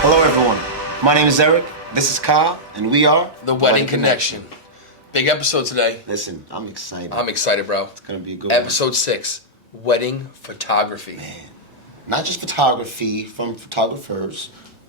Hello, everyone. My name is Eric. This is Kyle, and we are The Wedding Connection. Big episode today. Listen, I'm excited. I'm excited, bro. It's gonna be a good Episode 6, wedding photography. Man, not just photography from photographers,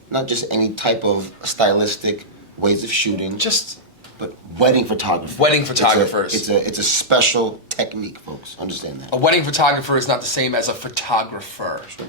not just any type of stylistic ways of shooting, but wedding photography. Wedding photographers. It's a special technique, folks. Understand that. A wedding photographer is not the same as a photographer. Sure.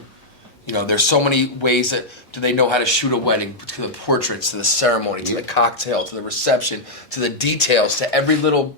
You know, there's so many ways that do they know how to shoot a wedding, to the portraits, to the ceremony, to the cocktail, to the reception, to the details, to every little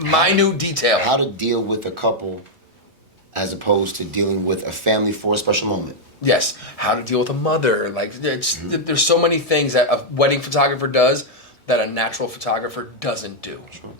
minute detail. How to deal with a couple as opposed to dealing with a family for a special moment. Yes, how to deal with a mother. Like, there's so many things that a wedding photographer does that a natural photographer doesn't do. Sure.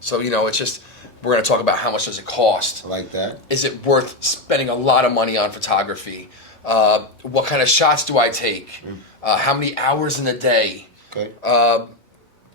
So, you know, it's just, we're going to talk about how much does it cost. I like that. Is it worth spending a lot of money on photography? What kind of shots do I take? How many hours in a day? Okay.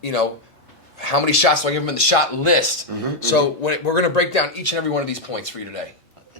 You know, how many shots do I give them in the shot list? So we're going to break down each and every one of these points for you today.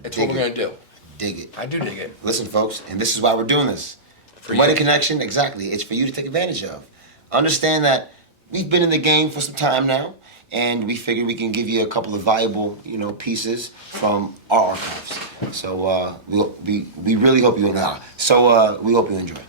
That's what we're going to do. Dig it. I do dig it. Listen, folks, and this is why we're doing this. For The Wedding you. Connection, exactly. It's for you to take advantage of. Understand that we've been in the game for some time now, and we figured we can give you a couple of valuable, pieces from our archives. So we really hope you enjoy. We hope you enjoy.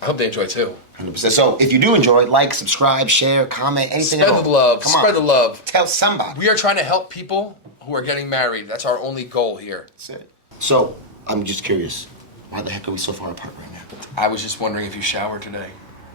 I hope they enjoy too. 100%. So if you do enjoy, like, subscribe, share, comment, anything Spread at all. the love. Come on. Spread the love. Tell somebody. We are trying to help people who are getting married. That's our only goal here. That's it. So I'm just curious, why the heck are we so far apart right now? I was just wondering if you showered today.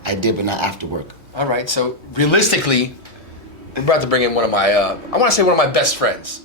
I did, but not after work. All right, so realistically, we're about to bring in one of my, I want to say one of my best friends.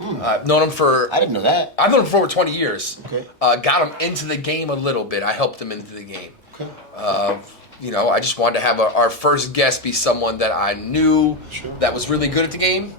I've known him for... I didn't know that. I've known him for over 20 years. Okay. Got him into the game a little bit. I helped him into the game. Okay. I just wanted to have our first guest be someone that I knew that was really good at the game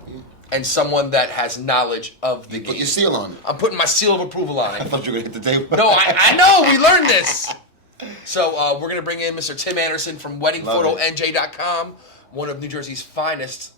and someone that has knowledge of the game. Put your seal on it. I'm putting my seal of approval on I it. thought you were going to hit the table. No, I know. We learned this. So we're going to bring in Mr. Tim Anderson from WeddingPhotoNJ.com, one of New Jersey's finest,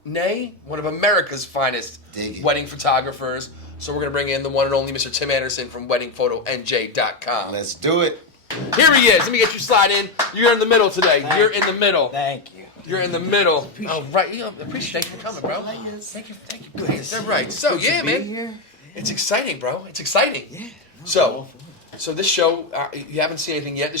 one of America's finest wedding photographers. So we're going to bring in the one and only Mr. Tim Anderson from WeddingPhotoNJ.com. Let's do it. Here he is. Let me get you slide in. You're in the middle today. You're in the middle. Thank you. You're in the middle. Oh, right. Appreciate you for coming, bro. Thank you. That's right. So, yeah, man. It's exciting, bro. It's exciting. Yeah. So this show, you haven't seen anything yet. This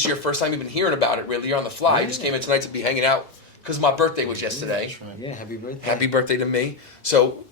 is your first time even hearing about it, really. You're on the fly. You just came in tonight to be hanging out because my birthday was yesterday. Yeah, happy birthday. Happy birthday to me. So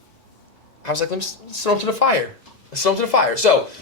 I was like, let's throw him to the fire. So,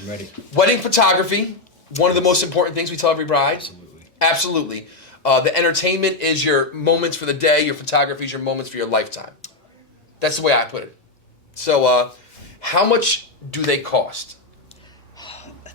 I'm ready. Wedding photography, one of the most important things we tell every bride. Absolutely. The entertainment is your moments for the day. Your photography is your moments for your lifetime. That's the way I put it. So how much do they cost?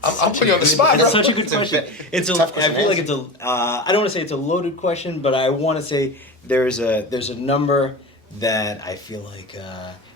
I'm putting you on the spot, bro. That's such a good question. I feel like it's a. I don't want to say it's a loaded question, but I want to say there's a number that I feel like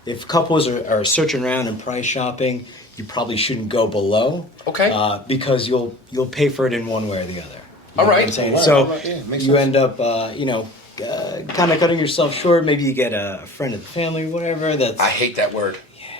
if couples are searching around and price shopping, you probably shouldn't go below. Okay. Because you'll pay for it in one way or the other. All right. What I'm saying? Right, So right, yeah, makes you sense. end up kind of cutting yourself short. Maybe you get a friend of the family, whatever. That's I hate that word.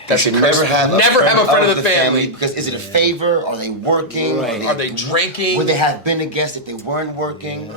That's You a should curse. never have a friend of the family. because is it a favor? Are they working? Right. Are they drinking? Would they have been a guest if they weren't working?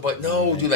But no, dude.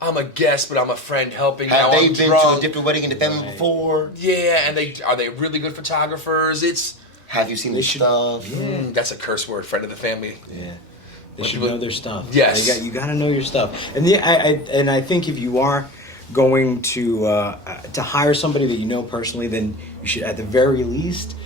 I'm a guest, but I'm a friend helping. Have now they I'm been drunk. to a different wedding in the family before? Yeah, and are they really good photographers? Have you seen the stuff? That's a curse word. Friend of the family. Yeah. They What should do you- know their stuff. Yes. You got to know your stuff. And I think if you are going to hire somebody that you know personally, then you should at the very least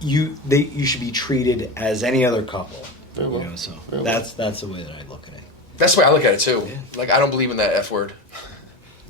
you should be treated as any other couple. Very well. So Very that's the way that I look at it. That's the way I look at it too. Yeah. Like I don't believe in that F word.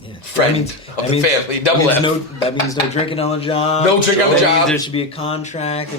Yeah. Friend of the family, double F. That means no drinking on the job. No drinking on the That means job. there should be a contract.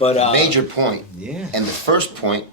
But Major point. Yeah. And the first point,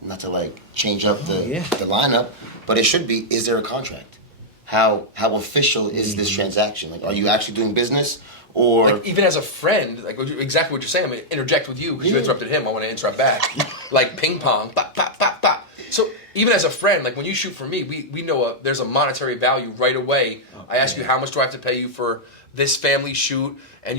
not to change up the lineup, but it should be: is there a contract? How official is this transaction? Are you actually doing business, or Even as a friend, exactly what you're saying. I'm gonna interject with you because you interrupted him. I want to interrupt back. Like ping pong, pop, pop, pop, pop. So even as a friend, like when you shoot for me, we know there's a monetary value right away. I ask you, how much do I have to pay you for this family shoot? And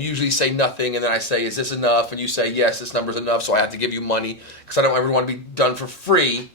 you usually say nothing, and then I say, is this enough? And you say, yes, this number's enough, so I have to give you money because I don't ever want to be done for free.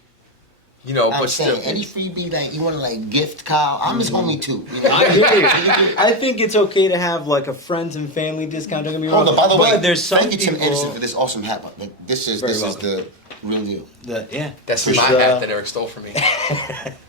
You know, I'm but saying, still. any freebie like you want to like gift Kyle, I'm his homie too. You know? I think it's okay to have like a friends and family discount. Don't get me wrong. Hold on, by the way, there's some thank you Tim people. Anderson for this awesome hat. Like, this is the real deal. That's my hat that Eric stole from me.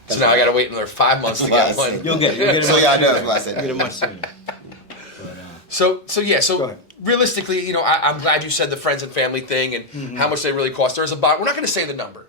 So now I got to wait another 5 months to get one. You'll get it. So yeah, I know that's what I said. You'll get it much sooner. So Go ahead. realistically, you know, I'm glad you said the friends and family thing and how much they really cost. There's a bot. We're not going to say the number.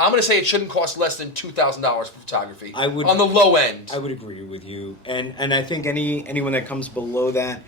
I'm going to say it shouldn't cost less than $2,000 for photography. I would, on the low end. I would agree with you, and I think anyone that comes below that,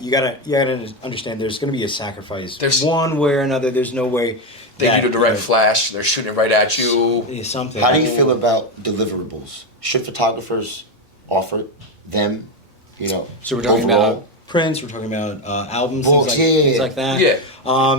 you gotta understand there's going to be a sacrifice. There's one way or another. There's no way. They need a direct flash. They're shooting it right at you. Something. How do you feel about deliverables? Should photographers offer them? You know, so we're talking overall? about prints. We're talking about albums, Books, things like that. Yeah.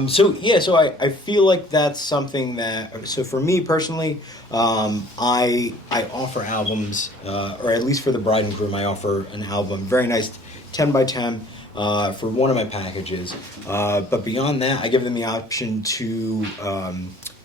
So I feel like that's something that. So for me personally, I offer albums, or at least for the bride and groom, I offer an album, very nice, 10 by 10. For one of my packages, but beyond that, I give them the option to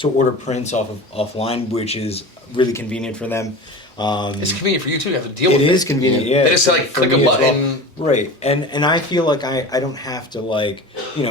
order prints offline, which is really convenient for them. It's convenient for you too. You have to deal with it. It is convenient, yeah. They just like click a button, right? And I feel like I don't have to like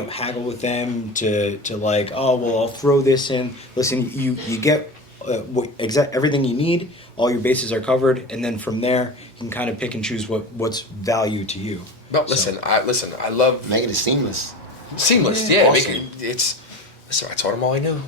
haggle with them to like, oh well, I'll throw this in. Listen, you get everything you need. All your bases are covered, and then from there you can kind of pick and choose what's value to you. No, listen, I love making it seamless. Seamless, yeah. Awesome. Listen, I taught them all I knew.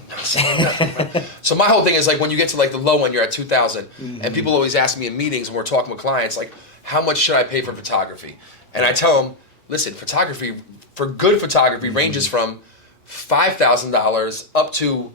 So my whole thing is like when you get to like the low end, you're at 2,000, and people always ask me in meetings when we're talking with clients like, how much should I pay for photography? And I tell them, listen, photography for good photography ranges from $5,000 up to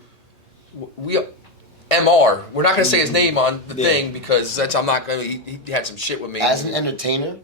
MR. We're not going to say his name on the thing because I'm not going to. He had some shit with me. As an entertainer,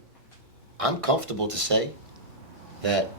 I'm comfortable to say that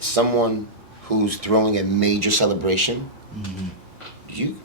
someone who's throwing a major celebration, you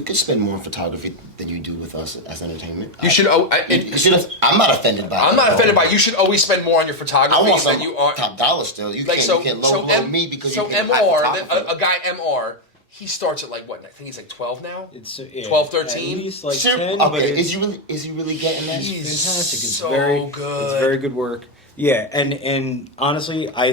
could spend more on photography than you do with us as entertainment. You should. I'm not offended by it. I'm not offended by it. You should always spend more on your photography I want some than you are. top dollar still. You like, can't low me because you can't MR, a guy MR, he starts at like what? I think he's like 12 now. It's 12, 13. At least like sure, 10. Okay, but is he really getting that? He's fantastic. It's so very good. It's very good work. Yeah, and honestly, I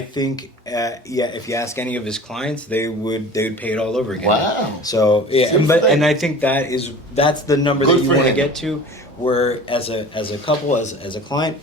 think if you ask any of his clients, they would pay it all over again. Wow. So and I think that's the number Good that you for want to him. get to. Where as a couple, as a client,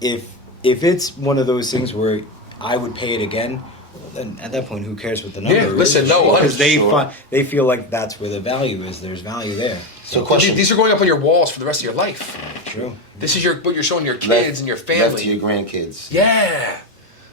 if it's one of those things where I would pay it again, well, then at that point, who cares what the number is? Listen, no, because sure. they feel like that's where the value is. There's value there. So question. These are going up on your walls for the rest of your life. True. This is what you're showing your kids and your family. Left to your grandkids. Yeah.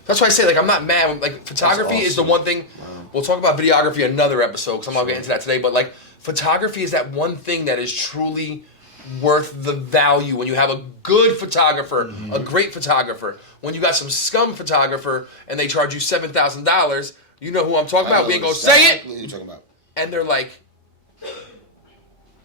That's why I say, like, I'm not mad. Like, photography is the one thing. Wow. We'll talk about videography another episode because I'm not going to get into that today. But, like, photography is that one thing that is truly worth the value. When you have a good photographer, a great photographer, when you got some scum photographer and they charge you $7,000, you know who I'm talking about. We ain't going to say it. What are you talking about? And they're like,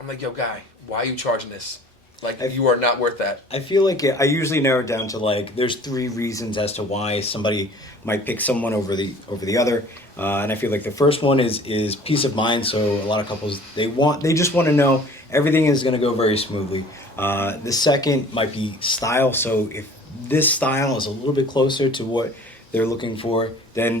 I'm like, yo, guy, why are you charging this? Like, you are not worth that. I feel like I usually narrow it down to like there's 3 reasons as to why somebody might pick someone over the other, and I feel like the first one is peace of mind. So a lot of couples they just want to know everything is going to go very smoothly. The second might be style. So if this style is a little bit closer to what they're looking for, then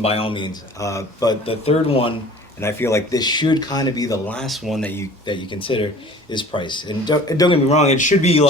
by all means. But the third one, and I feel like this should kind of be the last one that you consider, is price. And don't get me wrong, it should be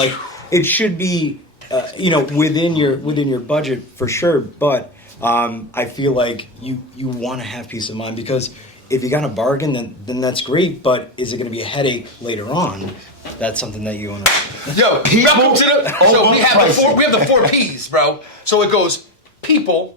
within your budget for sure. But I feel like you want to have peace of mind, because if you got a bargain, then that's great. But is it going to be a headache later on? That's something that you want to. Yo, welcome to the. So we have the 4 P's, bro. So it goes people,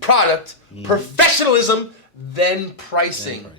product, professionalism, then pricing.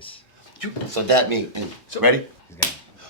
So that means ready?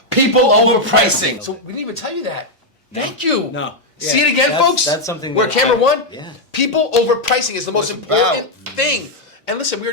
People over pricing. So we didn't even tell you that. Thank you. No. See it again, folks? That's something. We're camera one. Yeah. People over pricing is the most What's important thing. And listen,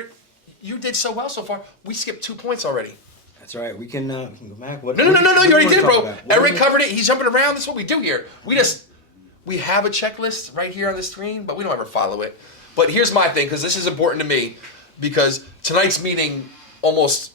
you did so well so far. We skipped 2 points already. That's right. We can go back. What, No. what You do already wanna did, talk bro. about? What Eric do we- covered it. He's jumping around. That's what we do here. We have a checklist right here on the screen, but we don't ever follow it. But here's my thing, because this is important to me, because tonight's meeting almost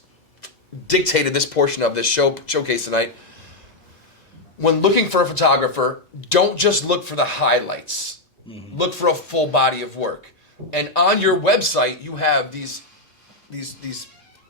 dictated this portion of this showcase tonight. When looking for a photographer, don't just look for the highlights. Mm-hmm. Look for a full body of work. And on your website, you have these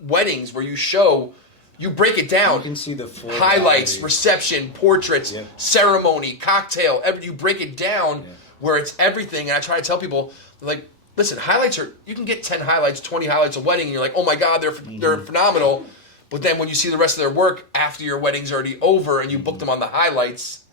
weddings where you break it down. You can see the full highlights, body. reception, portraits, ceremony, cocktail. You break it down where it's everything. And I try to tell people, like, listen, highlights you can get 10 highlights, 20 highlights a wedding, and you're like, oh my God, they're phenomenal. But then when you see the rest of their work after your wedding's already over and you book them on the highlights,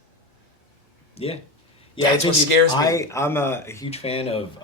that's what scares me. I'm a huge fan of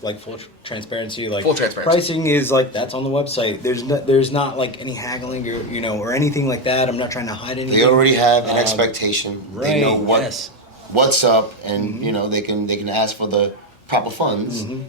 like full transparency. Like full transparency. Pricing is like that's on the website. There's not like any haggling or anything like that. I'm not trying to hide anything. They already have an expectation. Right. They know what's up, and they can ask for the proper funds. Mm-hmm.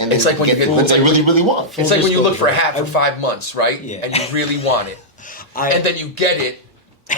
And it's like when they really want. It's like when you look for a hat for 5 months, right? Yeah. And you really want it, and then you get it.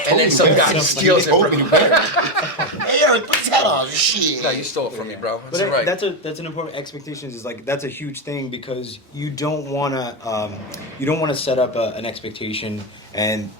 And then some guy steals it from you. Hey, Eric, put his hat on. Shit. No, you stole it from me, bro. That's right. That's an important expectation. Is like that's a huge thing because you don't want to set up an expectation and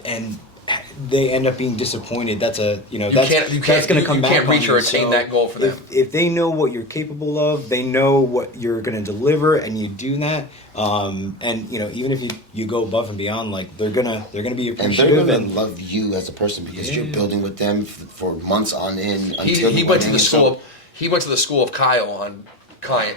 they end up being disappointed. That's going to come back. You can't reach or you. attain that goal for them. If they know what you're capable of, they know what you're going to deliver, and you do that. And even if you go above and beyond, like they're gonna be appreciative and they're gonna love you as a person because you're building with them for months on end. He went to the school. He went to the school of Kyle on client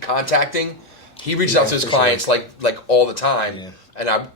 contacting. He reaches out to his clients like all the time, and I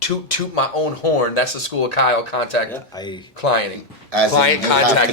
toot my own horn. That's the school of Kyle client contacting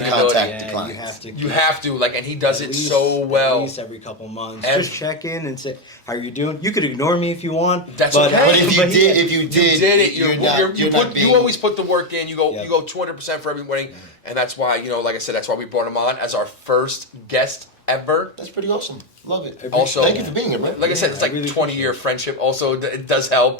ability. You have to and he does it so well. At least every couple months, just check in and say how you doing. You could ignore me if you want. That's okay. But if you did it. You always put the work in. You go 200% for every wedding, and that's why like I said, that's why we brought him on as our first guest ever. That's pretty awesome. Love it. Also, thank you for being here, man. Like I said, it's like really 20-year friendship. Also, it does help.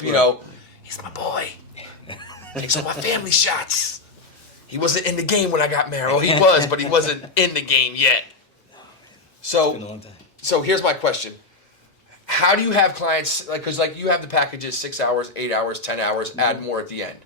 He's my boy. Takes all my family shots. He wasn't in the game when I got married. Well, he was, but he wasn't in the game yet. So here's my question. How do you have clients, because you have the packages 6 hours, 8 hours, 10 hours, add more at the end.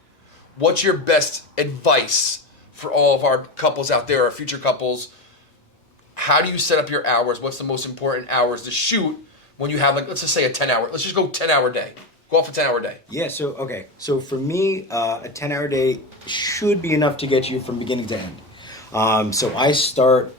What's your best advice for all of our couples out there, our future couples? How do you set up your hours? What's the most important hours to shoot when you have, let's just say a 10-hour, let's just go 10-hour day. Go off a 10-hour day. Yeah, so for me, a 10-hour day should be enough to get you from beginning to end. So I start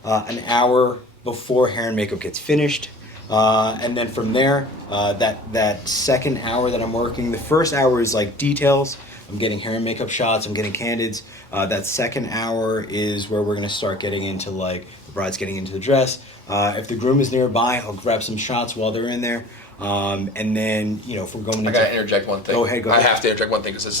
an hour before hair and makeup gets finished. And then from there, that second hour that I'm working, the first hour is like details. I'm getting hair and makeup shots. I'm getting candids. That second hour is where we're going to start getting into the bride's getting into the dress. If the groom is nearby, I'll grab some shots while they're in there. And then, if we're going I got to interject one thing. Go ahead. I have to interject one thing because this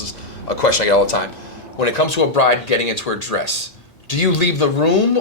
is a question I get all the time. When it comes to a bride getting into her dress, do you leave the room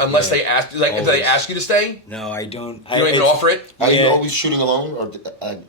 unless they ask if they ask you to stay? No, I don't. You don't even offer it? Are you always shooting alone or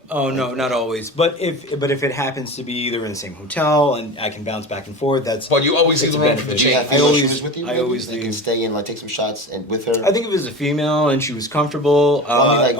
Oh no, not always. But if it happens to be either in the same hotel and I can bounce back and forth, that's. But you always leave the room for the Do you change. have female shooters with you? I always they can stay in, take some shots and with her. I think if it was a female and she was comfortable. Do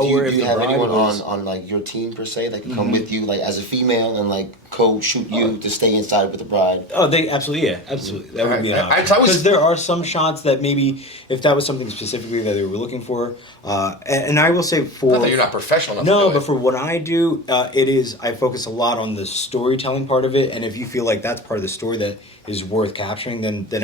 you have anyone on your team per se that can come with you as a female and co-shoot you to stay inside with the bride? Oh, they absolutely. That would be an option. Because there are some shots that maybe if that was something specifically that they were looking for, and I will say Not that you're not professional enough. No, but for what I do, I focus a lot on the storytelling part of it, and if you feel like that's part of the story that is worth capturing, then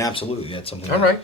absolutely that's something. All right.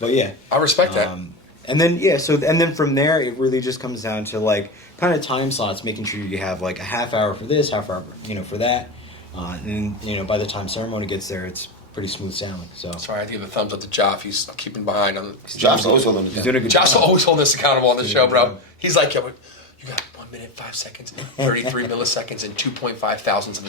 But yeah, I respect that. And then from there, it really just comes down to kind of time slots, making sure you have a half hour for this, half hour for that, and by the time ceremony gets there, it's pretty smooth sailing. So sorry, I give a thumbs up to Joff. He's keeping behind on. Joff's always holding He's doing a good job. Joff's always holding us accountable on the show, bro. He's like, but you got 1 minute 5 seconds and 33 milliseconds and 2.5 thousandths of a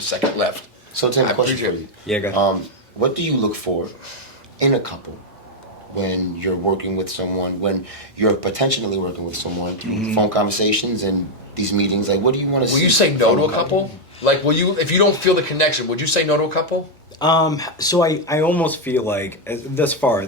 second left. So, Tim, question for you. Yeah, go ahead. What do you look for in a couple when you're working with someone, when you're potentially working with someone through phone conversations and these meetings? Like, what do you want to see? Will you say no to a couple? Like, will you, if you don't feel the connection, would you say no to a couple? So I almost feel like thus far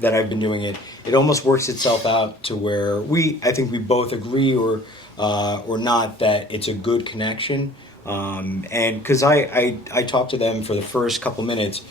that I've been doing it, it almost works itself out to where I think we both agree or not that it's a good connection. And because I talk to them for the first couple minutes,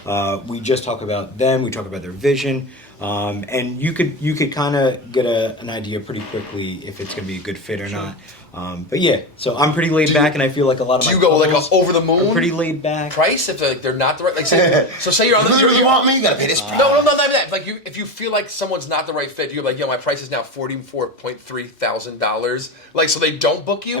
we just talk about them, we talk about their vision, and you could kind of get an idea pretty quickly if it's going to be a good fit or not. But yeah, so I'm pretty laid back, and I feel like a lot of do my you go like couples over the moon? are pretty laid back. Price if they're not the right, like say, so say you're on the You really want me? You gotta pay this price. no, not even that. Like if you feel like someone's not the right fit, you're like, yo, my price is now $44,300. Like, so they don't book you. I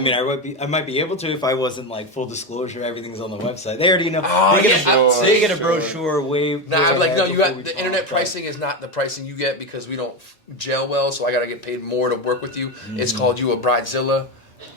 mean, I might be able to if I wasn't like full disclosure. Everything's on the website. They already know. Oh, they get yeah, they get a brochure way. Nah, I'm like, no, you before got we the talk, internet but- pricing is not the pricing you get because we don't gel well, so I gotta get paid more to work with you. It's called you a Bridezilla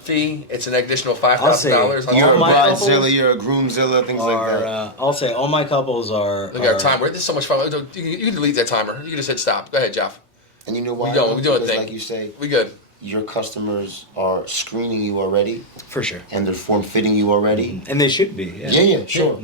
fee. It's an additional $5,000. You're a All my bridezilla, couples you're a groomzilla, things like that. I'll say all my couples are. Look at our timer. This is so much fun. You can delete that timer. You can just hit stop. Go ahead, Jeff. And you know why? We doing a Because thing. like you say, We good. your customers are screening you already, for sure, and they're form-fitting you already. and they should be. Yeah, Yeah, sure.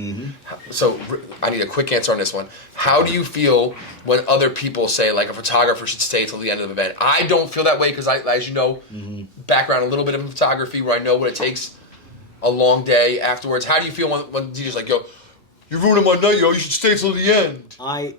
So I need a quick answer on this one. How do you feel when other people say like a photographer should stay till the end of the event? I don't feel that way because I, as you know, background a little bit of photography where I know what it takes a long day afterwards. How do you feel when DJ's like, yo, you're ruining my night, yo, you should stay till the end? I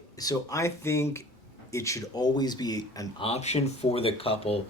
think it should always be an option for the couple.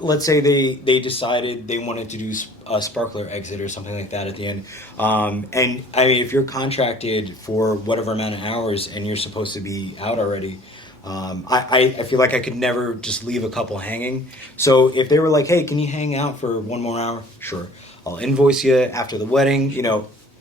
Let's say they decided they wanted to do a sparkler exit or something like that at the end. And I mean, if you're contracted for whatever amount of hours and you're supposed to be out already, I feel like I could never just leave a couple hanging. So if they were like, hey, can you hang out for one more hour? Sure. I'll invoice you after the wedding,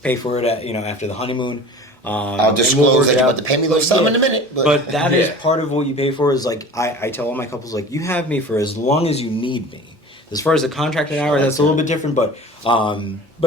pay for it after the honeymoon. I'll disclose that you're about to pay me a little something in a minute. But that is part of what you pay for is like, I tell all my couples, like, you have me for as long as you need me. As far as the contracted hours, that's a little bit different, but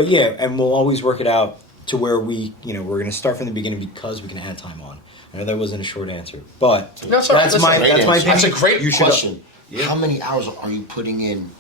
yeah, and we'll always work it out to where we're going to start from the beginning because we can add time on. I know that wasn't a short answer, but That's all right. that's my opinion. That's a great question. How many hours are you putting in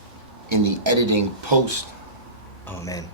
the editing post? Oh man,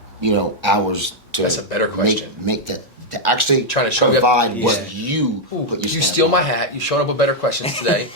hours to. That's a better question. Make that. To actually Trying to show provide you- what you put your You stamp steal on. my hat. You showed up with better questions today.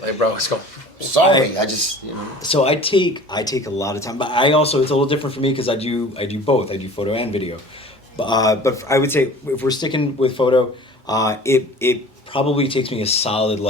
Like, bro, it's going. Sorry, I just So I take a lot of time, but I also, it's a little different for me because I do both. I do photo and video. But I would say if we're sticking with photo, it probably takes me a solid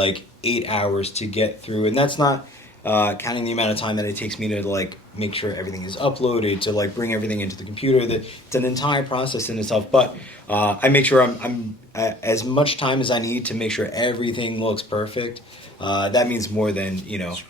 8 hours to get through, and that's not counting the amount of time that it takes me to make sure everything is uploaded, to bring everything into the computer. That it's an entire process in itself. But I make sure I'm as much time as I need to make sure everything looks perfect. That means more than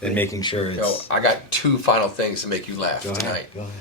than making sure it's. Yo, I got two final things to make you laugh Go tonight. ahead. Go ahead.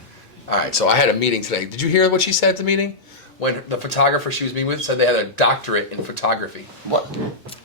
All right, so I had a meeting today. Did you hear what she said at the meeting? When the photographer she was meeting with said they had a doctorate in photography. what?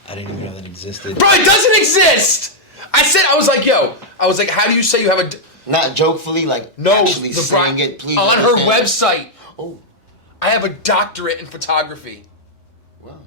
I didn't even know that existed. Bro, it doesn't exist! I was like, how do you say you have a... Not jokefully, actually saying it. Please on her understand. website. Oh, I have a doctorate in photography. wow.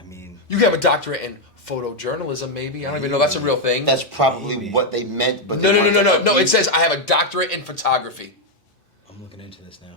I mean, You have a doctorate in photojournalism, maybe. I don't even know that's a real thing. That's probably Maybe. what they meant. But No. they It says I have a doctorate in photography. I'm looking into this now.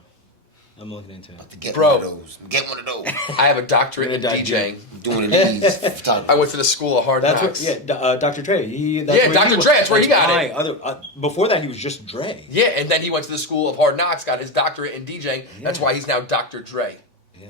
I'm looking into it. to get Bro. one of those. Get one of those. I have a doctorate in You're gonna die, DJing. Doing it photography. I went to the school of hard That's knocks. what, Dr. Dre. Yeah, Dr. Dre, that's where he got it. Before that, he was just Dre. Yeah, and then he went to the school of hard knocks, got his doctorate in DJing. That's Yeah. why he's now Dr. Dre. Yeah.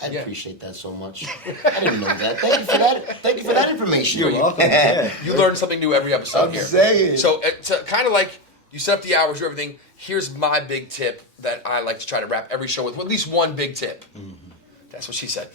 I Yeah. appreciate that so much. I didn't know that. Thank you for that. Thank you for that information. You're welcome. Yeah. You learn something new every episode I'm here. saying. So it's kind of like you set up the hours, do everything. Here's my big tip that I like to try to wrap every show with at least one big tip. Mm-hmm. That's what she said.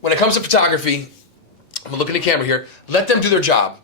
When it comes to photography, I'm gonna look in the camera here. Let them do their job.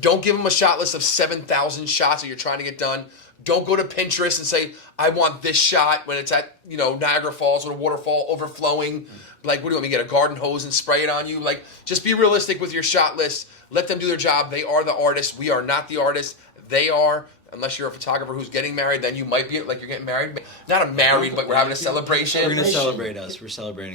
Don't give them a shot list of 7,000 shots that you're trying to get done. Don't go to Pinterest and say, I want this shot when it's at, Niagara Falls with a waterfall overflowing. Like, what do you want me to get a garden hose and spray it on you? Like, just be realistic with your shot list. Let them do their job. They are the artists. We are not the artists. They are. Unless you're a photographer who's getting married, then you might be like you're getting married. Not a married, but we're having a celebration. We're gonna celebrate us. We're celebrating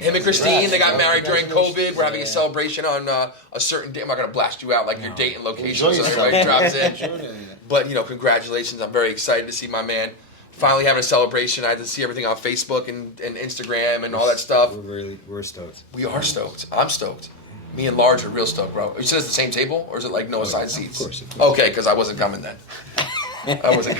Him and us. Christine, they got married during Congratulations. COVID. We're having a celebration on a certain day. I'm not gonna blast you out like your date and location, Enjoy so yourself. everybody drops in. But congratulations! I'm very excited to see my man finally having a celebration. I had to see everything on Facebook and Instagram and all that stuff. We're stoked. We are stoked. I'm stoked. Me and Large are real stoked, bro. You said it's the same table, or is it like no assigned seats? Of course. Okay, because I wasn't coming then.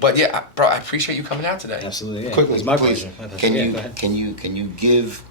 But yeah, bro, I appreciate you coming out today. Absolutely. Yeah. Quickly, It's my please, pleasure. My pleasure. Can Yeah, you go ahead. can you give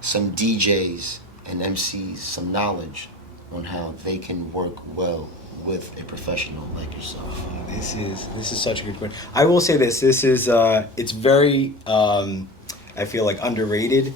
some DJs and MCs some knowledge on how they can work well with a professional like yourself? This is such a good point. I will say this. This is it's very I feel like underrated,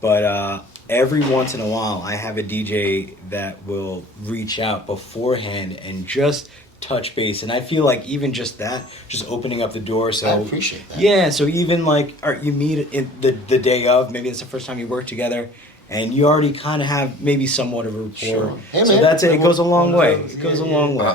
but every once in a while I have a DJ that will reach out beforehand and just touch base, and I feel like even just that, just opening up the door. So I appreciate that. Yeah, so even like, all right, you meet in the day of, maybe it's the first time you work together, and you already kind of have maybe somewhat of a rapport. Sure. Hey, So man. that's it. It goes a long way. It goes a long way.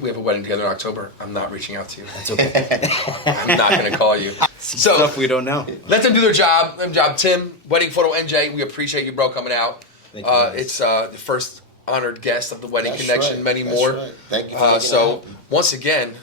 We have a wedding together in October. I'm not reaching out to you. That's okay. I'm not going to call you. So Stuff we don't know. let them do their job. Tim, Wedding Photo NJ, we appreciate you, bro, coming out. Thank you, guys. It's the first honored guest of the Wedding That's Connection. right. Many That's more. right. Thank you for making it So happen. once again,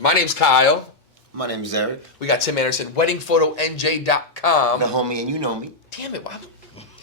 my name's Kyle. My name is Eric. We got Tim Anderson, weddingphotonj.com. The homie, and you know me. Damn it,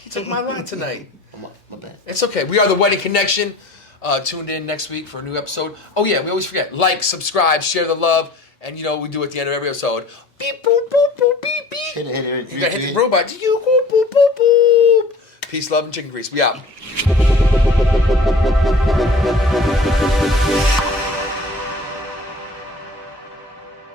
he took my line tonight. My bad. It's okay. We are the Wedding Connection. Tuned in next week for a new episode. Oh yeah, we always forget. Like, subscribe, share the love, and we do at the end of every episode. Beep boop boop boop beep beep. Hit it. You gotta hit the robot. You boop boop boop boop. Peace, love, and chicken grease. We out.